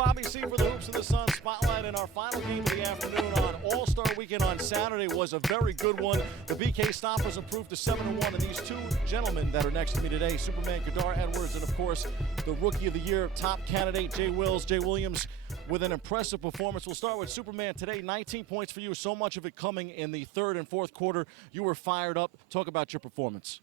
Bobby Cey for the Hoops in the Sun Spotlight, in our final game of the afternoon on All-Star Weekend on Saturday was a very good one. The BK Stompers improved to 7-1, and these two gentlemen that are next to me today, Superman Kedar Edwards, and of course the Rookie of the Year top candidate Jay Williams, with an impressive performance. We'll start with Superman today. 19 points for you, so much of it coming in the third and fourth quarter. You were fired up. Talk about your performance.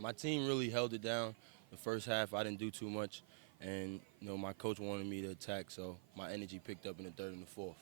My team really held it down. The first half, I didn't do too much, and my coach wanted me to attack, so my energy picked up in the third and the fourth.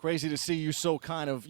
Crazy to see you so kind of,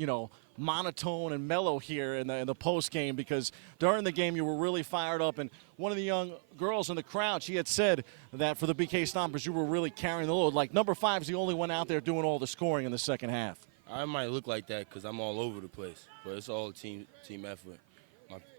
monotone and mellow here in the post game, because during the game you were really fired up. And one of the young girls in the crowd, she had said that for the BK Stompers you were really carrying the load. Like number 5 is the only one out there doing all the scoring in the second half. I might look like that because I'm all over the place, but it's all team effort.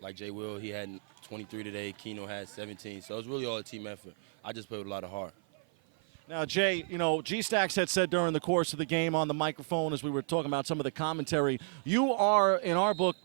Like Jay Will, he had 23 today. Keno had 17, so it's really all a team effort. I just play with a lot of heart. Now, Jay, G-Stacks had said during the course of the game on the microphone as we were talking about some of the commentary, you are, in our books,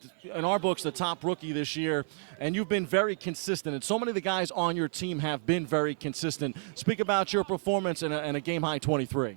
the top rookie this year, and you've been very consistent. And so many of the guys on your team have been very consistent. Speak about your performance in a game-high 23.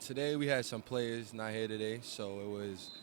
Today we had some players not here today, so it was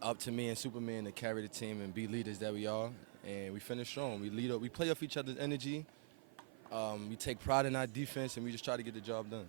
up to me and Superman to carry the team and be leaders that we are. And we finished strong. We lead up. We play off each other's energy. We take pride in our defense, and we just try to get the job done.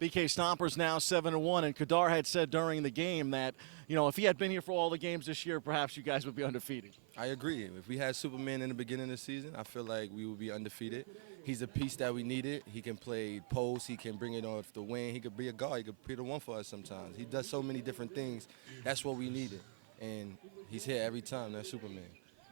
BK Stompers now 7-1, and Kedar had said during the game that, if he had been here for all the games this year, perhaps you guys would be undefeated. I agree. If we had Superman in the beginning of the season, I feel like we would be undefeated. He's a piece that we needed. He can play post. He can bring it off the wing. He could be a guard. He could be the one for us sometimes. He does so many different things. That's what we needed, and he's here every time. That's Superman.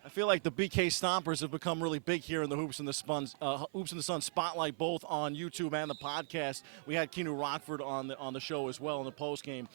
I feel like the BK Stompers have become really big here in the Hoops in the Sun Spotlight, both on YouTube and the podcast. We had Keno Rockford on the show as well in the post game.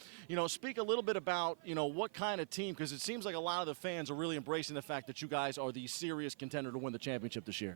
Speak a little bit about what kind of team, because it seems like a lot of the fans are really embracing the fact that you guys are the serious contender to win the championship this year.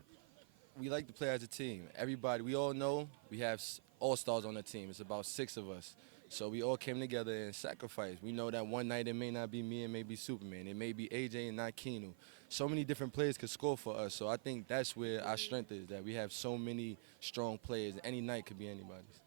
We like to play as a team. Everybody, we all know we have all-stars on the team. It's about 6 of us. So we all came together and sacrificed. We know that one night it may not be me, it may be Superman. It may be AJ and not Keno. So many different players could score for us. So I think that's where our strength is, that we have so many strong players. Any night could be anybody's.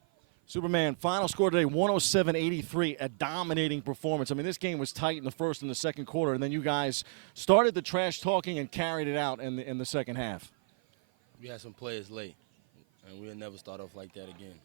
Superman, final score today, 107-83, a dominating performance. I mean, this game was tight in the first and the second quarter, and then you guys started the trash talking and carried it out in the second half. We had some players late, and we'll never start off like that again,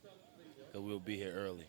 because we'll be here early.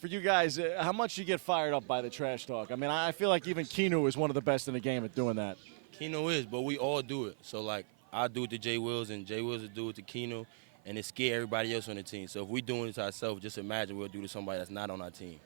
For you guys, how much you get fired up by the trash talk? I mean, I feel like even Keno is one of the best in the game at doing that. Keno is, but we all do it. So, I do it to Jay Wills, and Jay Wills will do it to Keno, and it scare everybody else on the team. So if we're doing it to ourselves, just imagine we'll do it to somebody that's not on our team.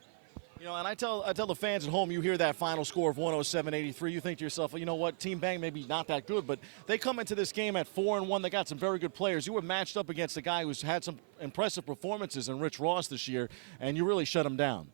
And I tell the fans at home, you hear that final score of 107-83, you think to yourself, well, you know what, Team Bang maybe not that good, but they come into this game at 4-1. They got some very good players. You were matched up against a guy who's had some impressive performances in Rich Ross this year, and you really shut him down.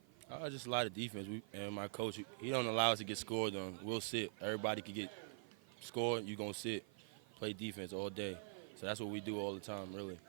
Just a lot of defense. And my coach, he don't allow us to get scored on. We'll sit. Everybody can get scored. You're going to sit, play defense all day. So that's what we do all the time, really.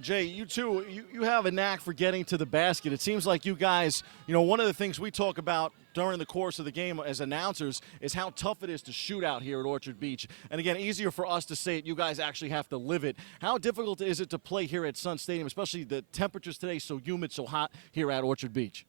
Jay, you too, you have a knack for getting to the basket. It seems like you guys, one of the things we talk about during the course of the game as announcers is how tough it is to shoot out here at Orchard Beach. And again, easier for us to say it, you guys actually have to live it. How difficult is it to play here at Sun Stadium, especially the temperatures today so humid, so hot here at Orchard Beach?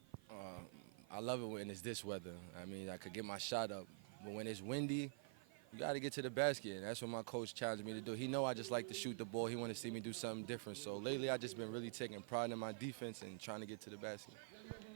I love it when it's this weather. I mean, I could get my shot up. But when it's windy, you got to get to the basket, and that's what my coach challenged me to do. He know I just like to shoot the ball. He want to see me do something different. So lately, I just been really taking pride in my defense and trying to get to the basket.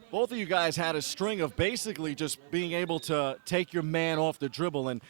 Both of you guys had a string of basically just being able to take your man off the dribble. And,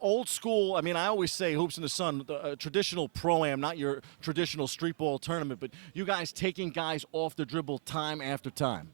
old school, I mean, I always say Hoops in the Sun, traditional pro-am, not your traditional street ball tournament, but you guys taking guys off the dribble time after time.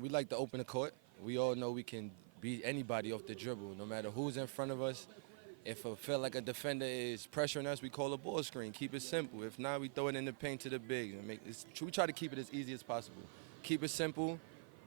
We like to open the court. We all know we can beat anybody off the dribble, no matter who's in front of us. If I feel like a defender is pressuring us, we call a ball screen. Keep it simple. If not, we throw it in the paint to the bigs. We try to keep it as easy as possible. Keep it simple.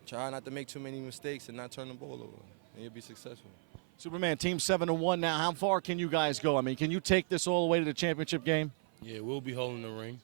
Try not to make too many mistakes and not turn the ball over, and you'll be successful. Superman, team 7-1 now. How far can you guys go? I mean, can you take this all the way to the championship game? Yeah, we'll be holding the ring.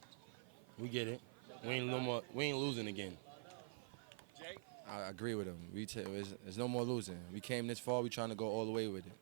We get it. We ain't losing again. I agree with him. There's no more losing. We came this far. We're trying to go all the way with it.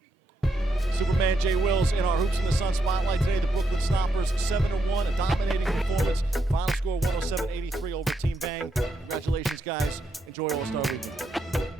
Superman Jay Wills in our Hoops in the Sun spotlight today. The Brooklyn Stompers 7-1, a dominating performance. Final score 107-83 over Team Bang. Congratulations, guys. Enjoy All-Star Weekend.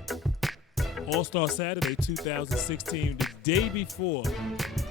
All-Star Saturday 2016, the day before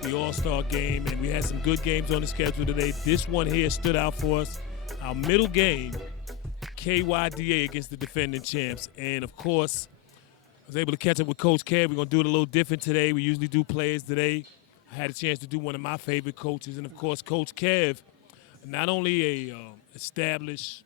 the All-Star game, and we had some good games on the schedule today. This one here stood out for us. Our middle game, KYDA against the defending champs. And, of course, I was able to catch up with Coach Kev. We're going to do it a little different today. We usually do players today. I had a chance to do one of my favorite coaches. And, of course, Coach Kev, not only a established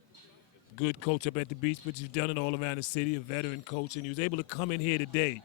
good coach up at the beach, but you've done it all around the city, a veteran coach, and he was able to come in here today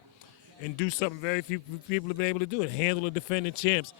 and do something very few people have been able to do, and handle the defending champs.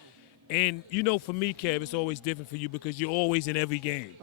And, you know, for me, Kev, it's always different for you because you're always in every game.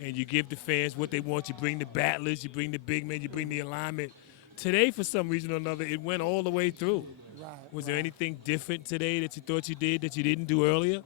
And you give the fans what they want. You bring the battlers, you bring the big men, you bring the alignment. Today, for some reason or another, it went all the way through. Was there anything different today that you thought you did that you didn't do earlier?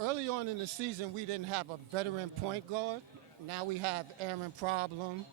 Early on in the season, we didn't have a veteran point guard. Now we have Aaron Problem,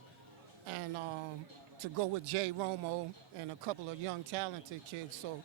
and to go with Jay Romo and a couple of young talented kids. So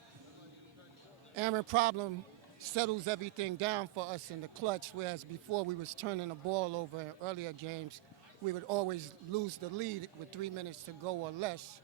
Aaron Problem settles everything down for us in the clutch, whereas before we was turning the ball over in earlier games, we would always lose the lead with 3 minutes to go or less.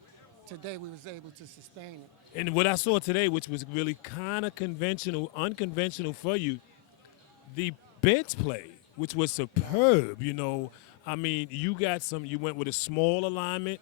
Today we was able to sustain it. And what I saw today, which was really kind of unconventional for you, the bench play, which was superb, you know. I mean, you went with a small alignment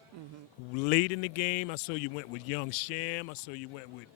late in the game. I saw you went with young Sham. I saw you went with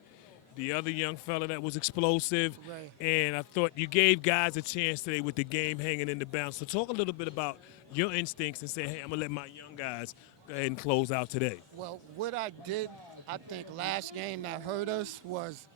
the other young fella that was explosive. Right. And I thought you gave guys a chance today with the game hanging in the balance. So talk a little bit about your instincts and say, hey, I'm going to let my young guys go ahead and close out today. Well, what I did, I think last game that hurt us was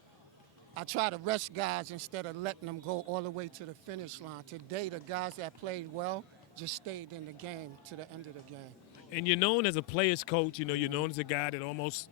I try to rush guys instead of letting them go all the way to the finish line. Today, the guys that played well just stayed in the game to the end of the game. And you're known as a player's coach. You know, you're known as a guy that almost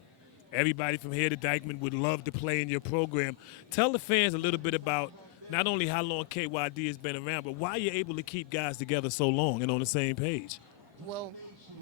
everybody from here to Dykeman would love to play in your program. Tell the fans a little bit about not only how long KYD has been around, but why you're able to keep guys together so long and on the same page. Well,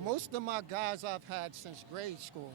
most of my guys I've had since grade school.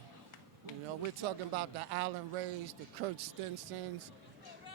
You know, we're talking about the Allen Rays, the Kurt Stinsons.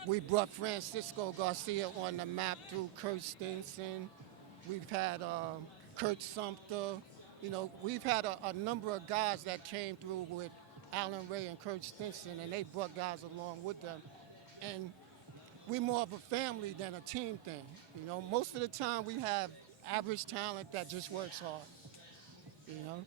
We brought Francisco Garcia on the map through Kurt Stinson. We've had Kurt Sumter. You know, we've had a number of guys that came through with Allen Ray and Kurt Stinson, and they brought guys along with them. And we're more of a family than a team thing. You know, most of the time we have average talent that just works hard, you know.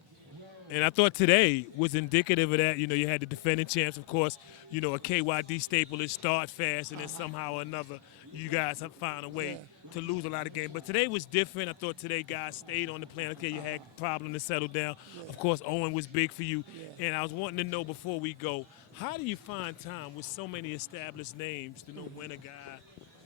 And I thought today was indicative of that. You know, you had the defending champs, of course. You know, a KYD staple is start fast, and then somehow or another you guys have found a way to lose a lot of games. But today was different. I thought today guys stayed on the plan. Okay, you had a problem to settle down. Of course, Owen was big for you. And I was wanting to know before we go, how do you find time with so many established names to know when a guy,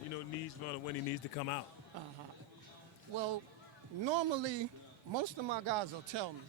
you know, needs to run or when he needs to come out? Well, normally most of my guys will tell me.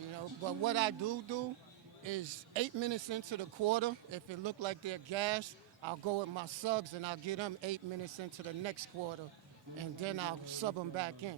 You know, but what I do is 8 minutes into the quarter, if it look like they're gassed, I'll go with my subs and I'll get them 8 minutes into the next quarter, and then I'll sub them back in.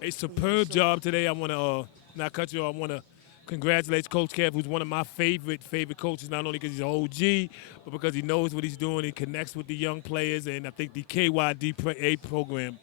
A superb job today. I want to not cut you off. I want to congratulate Coach Kev, who's one of my favorite coaches, not only because he's an OG, but because he knows what he's doing. He connects with the young players, and I think the KYDA program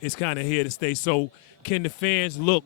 is kind of here to stay. So can the fans look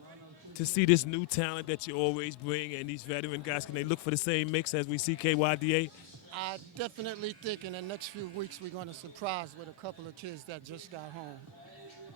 to see this new talent that you always bring and these veteran guys, can they look for the same mix as we see KYDA? I definitely think in the next few weeks we're going to surprise with a couple of kids that just got home.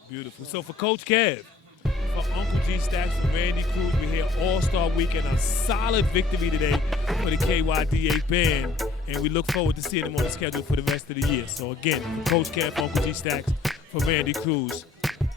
Beautiful. So for Coach Kev, for Uncle G Stacks, for Randy Cruz, we're here All-Star Weekend, a solid victory today for the KYDA band, and we look forward to seeing them on the schedule for the rest of the year. So again, for Coach Kev, for Uncle G Stacks, for Randy Cruz,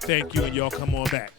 thank you, and y'all come on back.